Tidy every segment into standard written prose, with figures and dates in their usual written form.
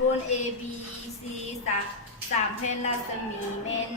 บน A B C สามแผ่นรัศมีเม่น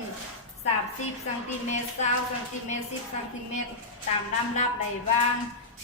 30ซน20ซน10ซนตามลำดับใดว่าง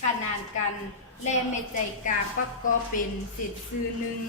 ขนานกันและเม็ดใจกลางประกอบเป็นสิทธิ์ซื่อหนึ่ง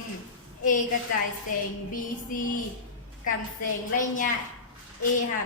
A กระจายแสง B C กันแสงระยะ A ค่ะ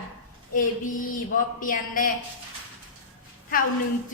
A B บ่เปลี่ยนและเท่า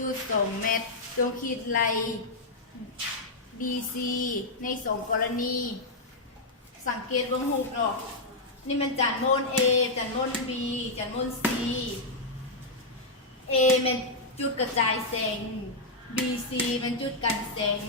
1.2 เมตรจงคิดไล่ B C ในสองกรณีสังเกตวงหูกเนาะนี่มันจานโมน A จานโมน B จานโมน C A มันจุดกระจายแสง B C มันจุดกันแสง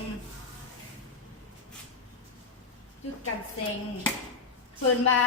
เพิ่นมา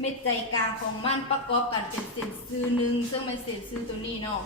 เม็ดใจกลางของมันประกอบกันเป็นเส้นซื่อหนึ่งซึ่งมันเส้นซื่อตัวนี้เนาะ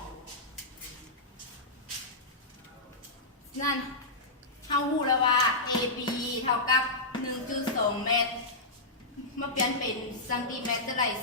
นั่นเท่าหูแล้วว่า AB เท่ากับ 1.2 เมตรมาเปลี่ยนเป็นซนติเมตรจะไหล200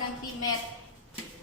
ซนติเมตร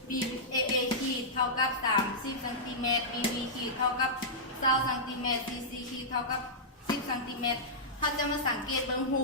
BAA ขีดเท่ากับ30ซนติเมตร BB ขีดเท่ากับ20ซนติเมตร CC ขีดเท่ากับ10ซนติเมตรถ้าจะมาสังเกตเบิ่งหู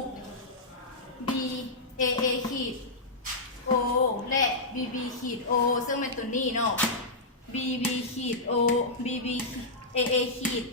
BAA ขีด O และ BB ขีด O ซึ่งเป็นตัวนี้เนาะ BB ขีด O BB AA ขีด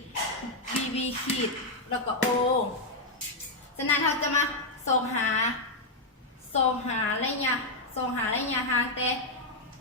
BB ขีดแล้วก็ O ฉะนั้นเราจะมาส่องหาระยะห่างแต่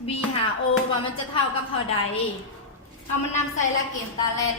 B หา O ว่ามันจะเท่ากับเท่าใดเอามันนำใส่ละเกณฑ์ตาแลน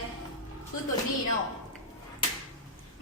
คือตัวนี้เนาะ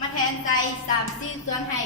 มาแทนใจ30ส่วนให้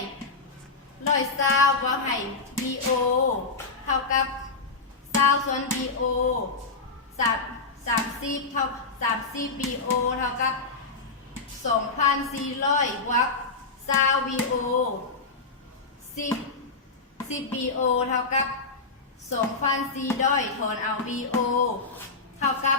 120ว่าให้ BO เท่ากับ20ส่วน BO 30เท่า30 BO เท่ากับ 2,400 วัตต์20 BO 10 BO เท่ากับ 2,400 ถอนเอา BO เท่ากับ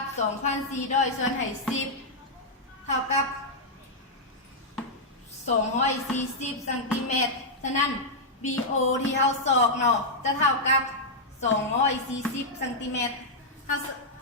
2,400 ส่วนให้10เท่ากับ240ซนติเมตรฉะนั้น BO ที่เราสอกเนาะจะเท่ากับ240ซนติเมตร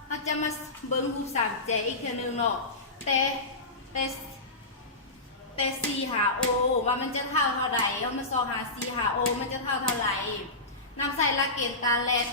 เราจะมาเบิ้งรูป3แจอีกเทีนึงเนาะแต่ C หา O ว่ามันจะเท่าใดเอามาสอกหา C หา O มันจะเท่าไหร่นำใส่หลักเกณฑ์ตาแลน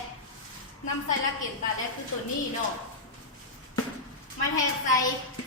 คือตัวนี้เนาะมาแทนใส่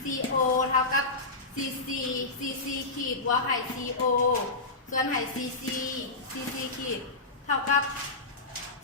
CO เท่ากับ CC ขีดว่าให้ CO ส่วนให้ CC ขีดเท่ากับ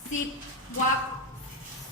10 วัตต์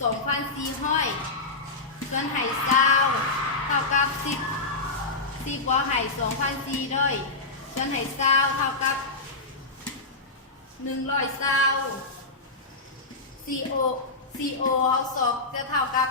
2,400ส่วนให้20เท่ากับ10ว่าให้2,400ส่วนให้20เท่ากับ120 CO เอาสอบจะเท่ากับ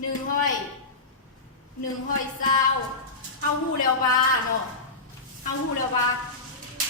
120เอาหูเร็วว่าเนาะเอาหูเร็วว่า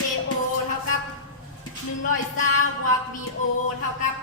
AO เท่ากับ120วัตต์ BO เท่ากับ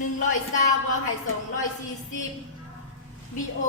120วัตต์ให้240 BAO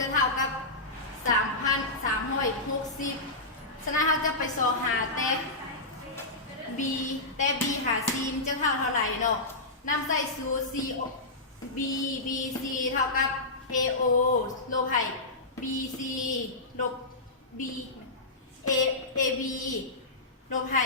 จะเท่ากับ3,360ฉะนั้นเราจะไปสอบหาแต่ B หา C มันจะเท่าไหร่เนาะนำใส่สูตร BC เท่ากับ AO ลบให้ BC ลบ AB ลบให้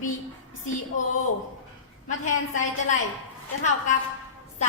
BCO มาแทนไซส์จะเท่ากับ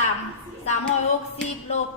360ลบ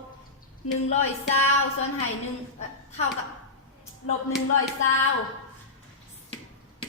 120ส่วนให้เท่ากับลบ120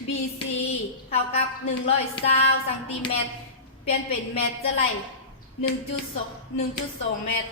BC เท่ากับ120ซนติเมตรเปลี่ยนเป็นเมตรจะ1.2 เมตร